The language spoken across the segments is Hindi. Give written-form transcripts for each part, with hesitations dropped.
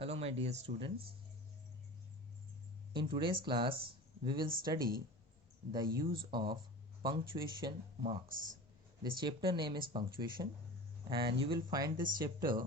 Hello my dear students. In today's class we will study the use of punctuation marks. This chapter name is punctuation and you will find this chapter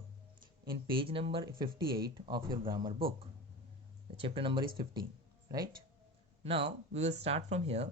in page number 58 of your grammar book. The chapter number is 15, right? Now we will start from here.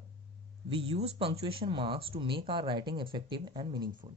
We use punctuation marks to make our writing effective and meaningful.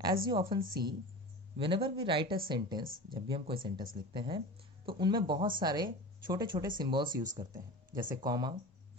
As you often see, whenever we write a sentence, जब भी हम कोई सेंटेंस लिखते हैं तो उनमें बहुत सारे छोटे छोटे सिम्बॉल्स यूज़ करते हैं, जैसे comma,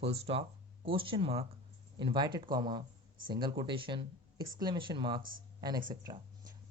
full stop, question mark, invited comma, single quotation, exclamation marks and etcetera.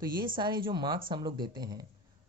तो ये सारे जो मार्क्स हम लोग देते हैं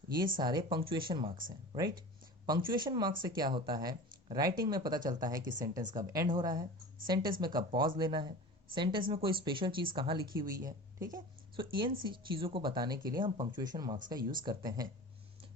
ये सारे पंक्चुएशन मार्क्स हैं, राइट? पंक्चुएशन मार्क्स से क्या होता है, राइटिंग में पता चलता है कि सेंटेंस कब एंड हो रहा है, सेंटेंस में कब पॉज लेना है, सेंटेंस में कोई स्पेशल चीज़ कहाँ लिखी हुई है, ठीक है? सो इन चीज़ों को बताने के लिए हम पंक्चुएशन मार्क्स का यूज़ करते हैं.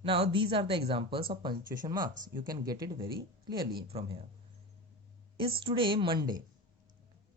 Now these are the examples of punctuation marks. You can get it very clearly from here. Is today Monday?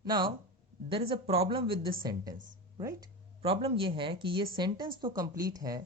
Now there is a problem with this sentence, right? Problem ये है कि ये sentence तो complete है,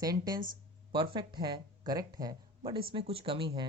sentence perfect है, correct है, but इसमें कुछ कमी है.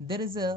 There is a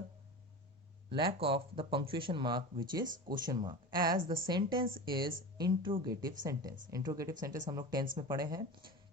lack of the punctuation mark which is question mark, as the sentence is interrogative sentence. Interrogative sentence हम लोग टेंस में पढ़े हैं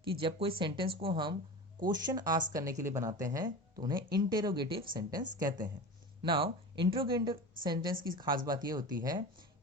कि जब कोई सेंटेंस को हम क्वेश्चन आस्क करने के लिए बनाते हैं तो उन्हें इंटेरोगेटिव सेंटेंस कहते हैं. नाउ इंटेरोगेटिव सेंटेंस की खास बात ये होती है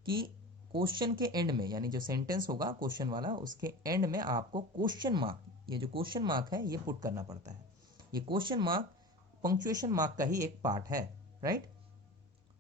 कि क्वेश्चन के एंड में, यानी जो सेंटेंस होगा क्वेश्चन वाला, उसके एंड में आपको क्वेश्चन मार्क, ये जो क्वेश्चन मार्क है ये पुट करना पड़ता है. ये क्वेश्चन मार्क पंक्चुएशन मार्क का ही एक पार्ट है, right?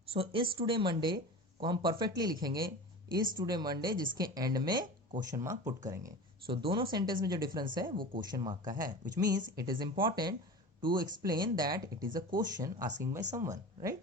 So is today Monday को हम परफेक्टली लिखेंगे इज टुडे मंडे, जिसके एंड में क्वेश्चन मार्क पुट करेंगे. सो दोनों सेंटेंस में जो डिफरेंस है वो क्वेश्चन मार्क का है, which means it is important to explain that it is a question asking by someone, right?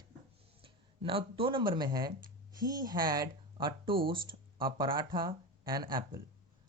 Now 2 number में है he had a toast, a paratha and apple.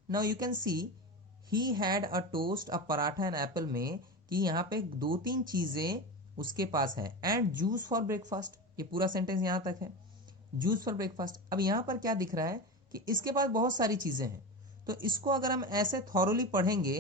Now you can see he had a toast, a paratha and apple में कि यहाँ पे 2-3 चीजें उसके पास है, एंड जूस फॉर ब्रेकफास्ट. ये पूरा सेंटेंस यहाँ तक है, जूस फॉर ब्रेकफास्ट. अब यहाँ पर क्या दिख रहा है कि इसके पास बहुत सारी चीजें हैं, तो इसको अगर हम ऐसे थॉरोली पढ़ेंगे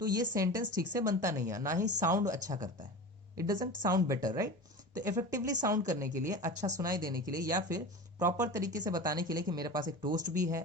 तो ये सेंटेंस ठीक से बनता नहीं है, ना ही साउंड अच्छा करता है. It doesn't sound better, right? तो इफेक्टिवली साउंड करने के लिए, अच्छा सुनाई देने के लिए, या फिर प्रॉपर तरीके से बताने के लिए कि मेरे पास एक टोस्ट भी है,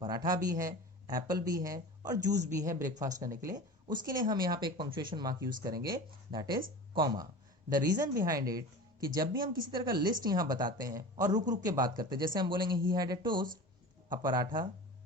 पराठा भी है, एप्पल भी है और जूस भी है ब्रेकफास्ट करने के लिए, उसके लिए हम यहाँ पे एक पंक्चुएशन मार्क यूज करेंगे, that is comma. The reason behind it कि जब भी हम किसी तरह का लिस्ट यहाँ बताते हैं और रुक रुक के बात करते हैं, जैसे हम बोलेंगे he had a toast, a paratha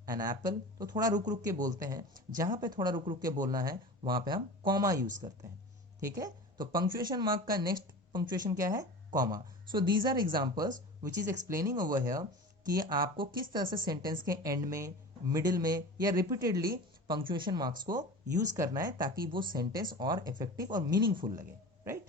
an apple, तो थोड़ा रुक रुक के बोलते हैं. जहां पे थोड़ा रुक रुक के बोलना है वहां पे हम कॉमा यूज करते हैं, ठीक है? तो पंक्चुएशन मार्क का नेक्स्ट पंक्चुएशन क्या है? Comma. So these are examples which is explaining over here कि आपको किस तरह से सेंटेंस के एंड में, मिडिल में या रिपीटेडली पंक्चुएशन मार्क्स को यूज करना है ताकि वो सेंटेंस और इफेक्टिव और मीनिंगफुल लगे, right?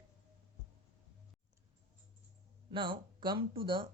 Now come to the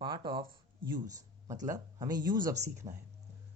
part of use, मतलब हमें यूज अब सीखना है.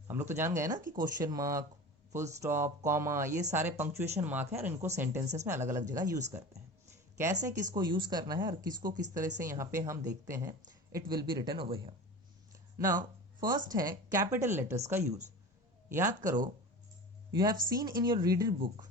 हम लोग तो जान गए ना कि question mark, full stop, comma, ये सारे पंक्चुएशन मार्क है और इनको सेंटेंसेस में अलग अलग जगह यूज करते हैं. कैसे किसको यूज करना है और किसको किस तरह से यहाँ पे हम देखते हैं, it will be written over here. Now first है कैपिटल लेटर्स का यूज. याद करो, you have seen in your reader book,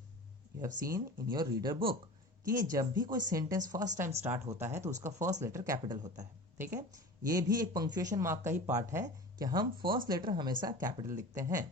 you have seen in your reader book कि जब भी कोई सेंटेंस फर्स्ट टाइम स्टार्ट होता है तो उसका फर्स्ट लेटर कैपिटल होता है, ठीक है? ये भी एक पंक्चुएशन मार्क का ही पार्ट है कि हम फर्स्ट लेटर हमेशा कैपिटल लिखते हैं.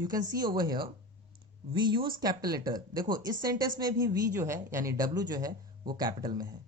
You can see over here we use capital letter. देखो इस सेंटेंस में भी वी जो है यानी डब्ल्यू जो है वो कैपिटल में है.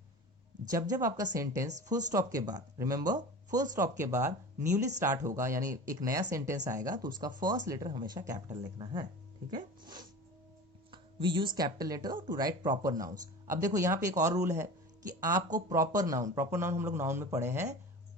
जब जब आपका सेंटेंस फुल स्टॉप के बाद, रिमेंबर फुल स्टॉप के बाद न्यूली स्टार्ट होगा यानी एक नया सेंटेंस आएगा तो उसका फर्स्ट लेटर हमेशा कैपिटल लिखना है, ठीक है? We use capital letter to write proper nouns. अब देखो यहाँ पे एक और रूल है कि आपको प्रॉपर नाउन हम लोग नाउन में पढ़े हैं,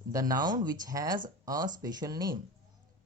the noun which has a special name.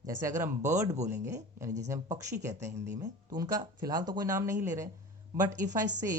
जैसे अगर हम बर्ड बोलेंगे, यानी जिसे हम पक्षी कहते हैं हिंदी में, तो उनका फिलहाल तो कोई नाम नहीं ले रहे, बट इफ आई से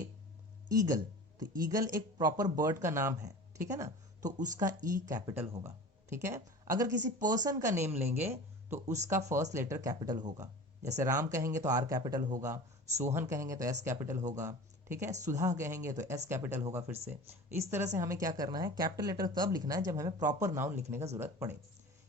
ईगल, तो ईगल एक प्रॉपर बर्ड का नाम है, ठीक है ना? तो उसका ई कैपिटल होगा, ठीक है? अगर किसी पर्सन का नेम लेंगे तो उसका फर्स्ट लेटर कैपिटल होगा. जैसे राम कहेंगे तो आर कैपिटल होगा, सोहन कहेंगे तो एस कैपिटल होगा, ठीक है? सुधा कहेंगे तो एस कैपिटल होगा फिर से. इस तरह से हमें क्या करना है, कैपिटल लेटर तब लिखना है जब हमें प्रॉपर नाउन लिखने का जरूरत पड़े.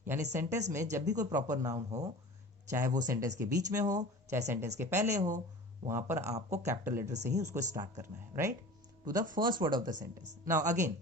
यानी सेंटेंस में जब भी कोई प्रॉपर नाउन हो, चाहे वो सेंटेंस के बीच में हो, चाहे सेंटेंस के पहले हो, वहां पर आपको कैपिटल लेटर से ही उसको स्टार्ट करना है, right, to the first word of the sentence. Now again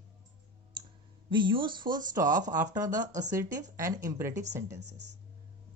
we use full stop after the assertive and imperative sentences.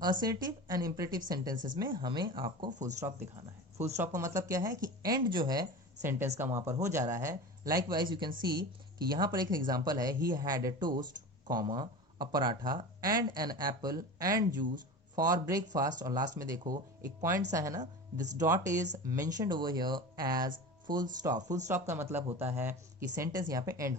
Assertive and imperative sentences में हमें आपको फुल स्टॉप दिखाना है. फुल स्टॉप का मतलब क्या है कि एंड जो है सेंटेंस का वहां पर हो जा रहा है. लाइकवाइज यू कैन सी कि यहाँ पर एक एग्जांपल है, he had a toast comma a paratha and an apple and juice for breakfast. और लास्ट में देखो एक पॉइंट सा है ना, this dot is mentioned over here as full stop. Full stop का मतलब होता है कि सेंटेंस यहाँ पे एंड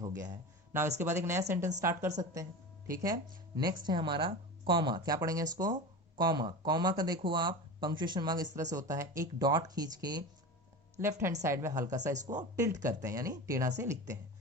हो गया है. ना इसके बाद एक नया सेंटेंस स्टार्ट कर सकते हैं. ठीक है, नेक्स्ट है हमारा कॉमा. क्या पढ़ेंगे इसको? कॉमा. कॉमा का देखो आप पंक्चुएशन मार्क इस तरह से होता है, एक डॉट खींच के लेफ्ट हैंड साइड में हल्का सा इसको टिल्ट करते हैं, यानी टेढ़ा से लिखते हैं.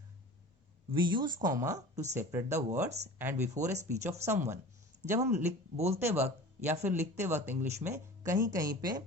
We use comma to separate the words and before a speech of someone. जब हम बोलते वक्त या फिर लिखते वक्त इंग्लिश में कहीं कहीं पे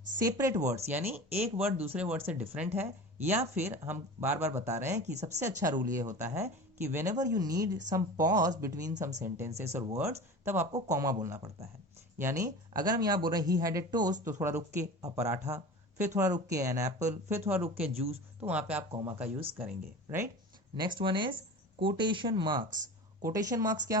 सेपरेट वर्ड्स, यानी एक वर्ड दूसरे वर्ड से डिफरेंट है, या फिर हम बार बार बता रहे हैं कि सबसे अच्छा रूल ये होता है कि whenever you need some pause between some sentences or words, तब आपको कॉमा बोलना पड़ता है. यानी अगर हम यहाँ बोल रहे हैं he had a toast, तो थोड़ा रुक के अ पराठा, फिर थोड़ा रुक के an apple, फिर थोड़ा रुक के जूस, तो वहां पे आप कॉमा का यूज करेंगे, right. Next one is quotation marks. Quotation marks क्या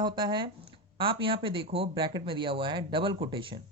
होता है? आप यहाँ पे देखो ब्रैकेट में दिया हुआ है डबल कोटेशन,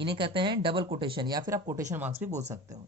इन्हें कहते हैं डबल कोटेशन, या फिर आप कोटेशन मार्क्स भी बोल सकते हो.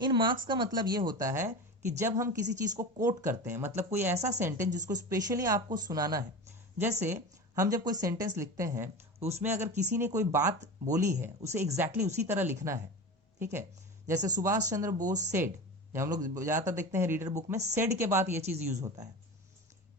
इन मार्क्स का मतलब ये होता है कि जब हम किसी चीज को कोट करते हैं, मतलब कोई ऐसा सेंटेंस जिसको स्पेशली आपको सुनाना है. जैसे हम जब कोई सेंटेंस लिखते हैं तो उसमें अगर किसी ने कोई बात बोली है उसे एग्जैक्टली उसी तरह लिखना है. ठीक है, जैसे सुभाष चंद्र बोस सेड, जब हम लोग ज्यादातर देखते हैं रीडर बुक में सेड के बाद ये चीज यूज होता है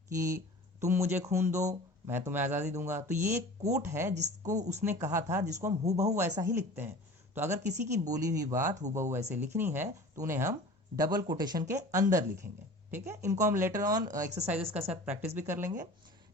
कि तुम मुझे खून दो मैं तुम्हें आजादी दूंगा. तो ये एक कोट है जिसको उसने कहा था, जिसको हम हूबहू वैसा ही लिखते हैं. तो अगर किसी की बोली हुई बात हूबहू वैसे लिखनी है तो उन्हें हम डबल कोटेशन के अंदर लिखेंगे. ठीक है, इनको हम लेटर ऑन एक्सरसाइजेस का साथ प्रैक्टिस भी कर लेंगे.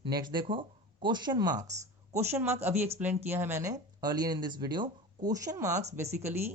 नेक्स्ट देखो क्वेश्चन मार्क्स. क्वेश्चन मार्क अभी एक्सप्लेन किया है मैंने earlier in this video. Question marks basically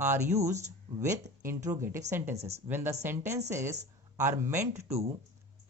are used with interrogative sentences. When the sentences are meant to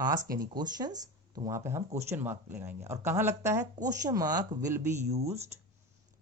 ask any questions, तो वहां पे हम क्वेश्चन मार्क लगाएंगे. और कहां लगता है? Question mark will be used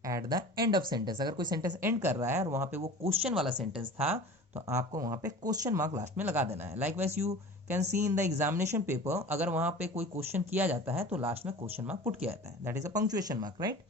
at the end of sentence. अगर कोई सेंटेंस एंड कर रहा है और वहां पे वो क्वेश्चन वाला सेंटेंस था तो आपको वहां पे क्वेश्चन मार्क लास्ट में लगा देना है. Likewise you can C in the examination paper, अगर वहां पे कोई क्वेश्चन किया जाता है तो लास्ट में क्वेश्चन मार्क पुट किया जाता है. That is a punctuation mark, right.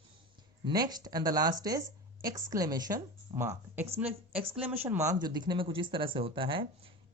Next and the last is exclamation mark. Exclamation mark जो दिखने में कुछ इस तरह से होता है,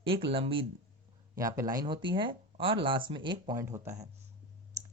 एक लंबी यहाँ पे लाइन होती है और लास्ट में एक पॉइंट होता है.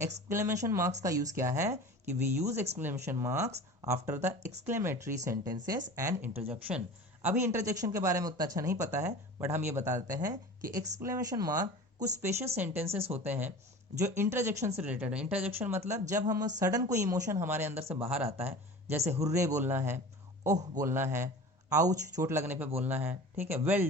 एक्सक्लेमेशन मार्क्स का यूज क्या है कि we use exclamation marks after the exclamatory sentences and interjection. अभी इंटरजेक्शन के बारे में उतना अच्छा नहीं पता है, बट हम ये बता देते हैं कि एक्सक्लेमेशन मार्क कुछ स्पेशल सेंटेंसेस होते हैं जो इंटरजेक्शन से रिलेटेड है. इंटरजेक्शन मतलब जब हम सडन कोई इमोशन हमारे अंदर से बाहर आता है, जैसे हुर्रे बोलना है, ओह बोलना है, आउच चोट लगने पे बोलना है, ठीक है, वेल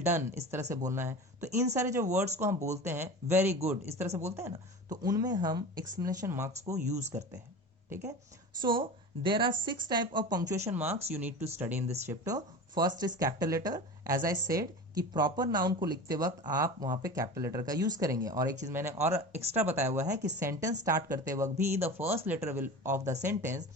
डन इस तरह से बोलना है. तो इन सारे जो वर्ड्स को हम बोलते हैं, वेरी गुड इस तरह से बोलते हैं ना, तो उनमें हम एक्सक्लेमेशन मार्क्स को यूज करते हैं. ठीक है, so there are 6 type of punctuation marks you need to study in this chapter. First is capital letter. As I said कि प्रॉपर नाउन को लिखते वक्त आप वहां पे कैपिटल लेटर का यूज करेंगे. और एक चीज मैंने और एक्स्ट्रा बताया हुआ है कि सेंटेंस स्टार्ट करते वक्त भी the first letter will of the sentence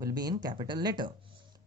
will be in capital letter.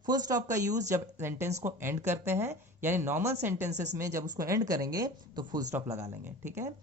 Full stop का यूज जब सेंटेंस को एंड करते हैं, यानी नॉर्मल सेंटेंसेस में जब उसको एंड करेंगे तो फुल स्टॉप लगा लेंगे. ठीक है,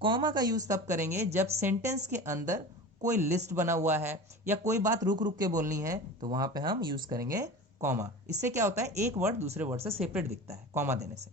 कॉमा का यूज तब करेंगे जब सेंटेंस के अंदर कोई लिस्ट बना हुआ है या कोई बात रुक रुक के बोलनी है, तो वहां पे हम यूज करेंगे कॉमा. इससे क्या होता है, एक वर्ड दूसरे वर्ड से सेपरेट दिखता है कॉमा देने से.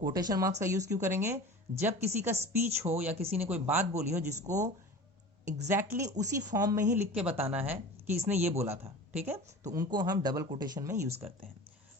कोटेशन मार्क्स का यूज क्यों करेंगे? जब किसी का स्पीच हो या किसी ने कोई बात बोली हो जिसको एग्जैक्टली उसी फॉर्म में ही लिख के बताना है कि इसने ये बोला था. ठीक है, तो उनको हम डबल कोटेशन में यूज करते हैं.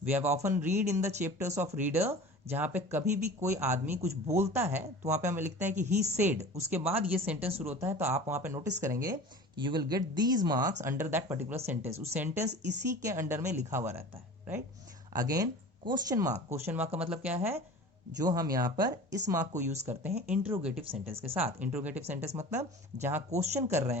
We have often read in the chapters of reader, जहां पे कभी भी कोई आदमी कुछ बोलता है तो वहां पे हमें लिखता है कि ही सेड, उसके बाद ये सेंटेंस शुरू होता है, तो आप वहां पे नोटिस करेंगे you will get these marks under that particular sentence. उस सेंटेंस इसी के अंडर में लिखा हुआ रहता है, right. Again question mark. Question mark का मतलब क्या है? जो हम यहाँ पर इस मार्क को यूज करते हैं इंट्रोगेटिव सेंटेंस के साथ. इंट्रोगेटिव सेंटेंस मतलब जहां क्वेश्चन कर रहे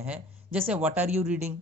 हैं, जैसे व्हाट आर यू रीडिंग,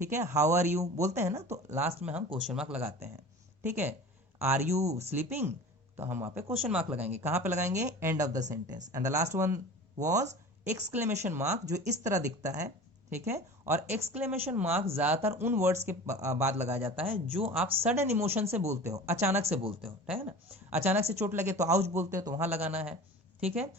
ठीक है, हाउ आर यू बोलते हैं ना, तो लास्ट में हम क्वेश्चन मार्क लगाते हैं. ठीक है, आर यू स्लीपिंग, तो हम वहां पे क्वेश्चन मार्क लगाएंगे. कहां पे लगाएंगे? End of the sentence. And the last one was exclamation mark, जो इस तरह दिखता है. ठीक है। और एक्सक्लेमेशन मार्क ज़्यादातर उन वर्ड्स के बाद लगाया जाता है जो आप सडन इमोशन से बोलते हो, अचानक से बोलते हो, ठीक है ना। अचानक से चोट लगे तो आउच बोलते हो, तो वहाँ लगाना है, ठीक है।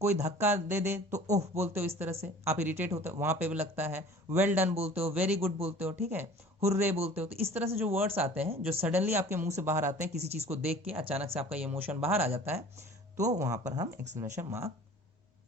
कोई धक्का दे दे तो ओह बोलते हो, इस तरह से आप इरिटेट होते हो, वहाँ पे भी लगता है। वेल डन बोलते हो, वेरी गुड बोलते हो, ठीक है। हुर्रे बोलते हो। तो इस तरह से जो वर्ड्स आते हैं जो सडनली आपके मुंह से बाहर आते हैं, किसी चीज़ को देख के अचानक से आपका ये इमोशन बाहर आ जाता है, तो वहाँ पर हम एक्सक्लेमेशन मार्क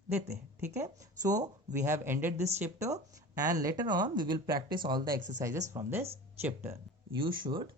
देते हैं, ठीक है। So we have ended this chapter and later on we will practice all the exercises from this chapter. You should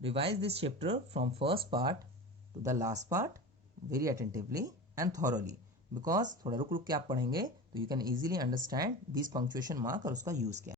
revise this chapter from first part to the last part very attentively and thoroughly, because थोड़ा रुक रुक के आप पढ़ेंगे तो you can easily understand these punctuation mark और उसका use क्या है।